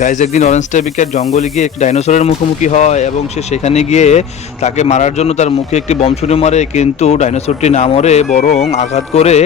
Guys একদিন orange টেপি cat জঙ্গলে গিয়ে একটি ডাইনোসরের মুখোমুখি হয় এবং সে সেখানে গিয়ে তাকে মারার জন্য তার মুখে একটি বম ছুড়ে মারে, কিন্তু ডাইনোসরটি না মরে বরং আঘাত করে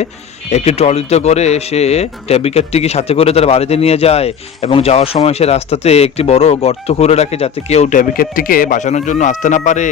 একটি ট্রলিতে করে সে টেপি ক্যাটটিকে সাথে করে তার বাড়িতে নিয়ে যায় এবং যাওয়ার সময় সে রাস্তাতে একটি বড় গর্ত করে রাখে যাতে কেউ টেপি ক্যাটটিকে বাঁচানোর জন্য আসতে না পারে।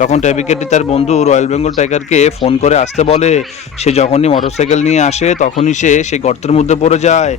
তখন টেপি ক্যাটটি তার বন্ধু রয়্যাল বেঙ্গল টাইগারকে ফোন করে আসতে বলে। সে যখনই মোটরসাইকেল নিয়ে আসে তখনই সে সেই গর্তের মধ্যে পড়ে যায়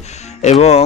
এবং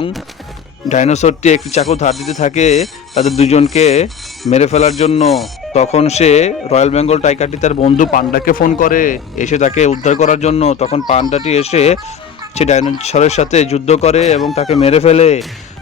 ডাইনোসরটি একটি চাকু ধার দিতে থাকে তাদের দুজনকে মেরে ফেলার জন্য। তখন সে রয়্যাল বেঙ্গল টাইগারটি তার বন্ধু পান্ডাকে ফোন করে এসে তাকে উদ্ধার করার জন্য। তখন পান্ডাটি এসে সে ডাইনোসরের সাথে যুদ্ধ করে এবং তাকে মেরে ফেলে।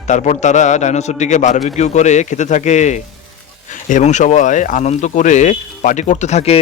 তারপর তারা ডাইনোসরটিকে বারবিকিউ করে খেতে থাকে এবং সবাই আনন্দ করে পার্টি করতে থাকে।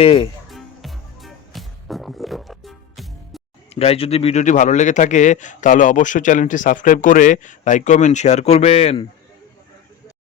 গাইজ, যদি ভিডিওটি ভালো লেগে থাকে তাহলে অবশ্যই চ্যানেলটি সাবস্ক্রাইব করে লাইক কমেন্ট শেয়ার করবেন।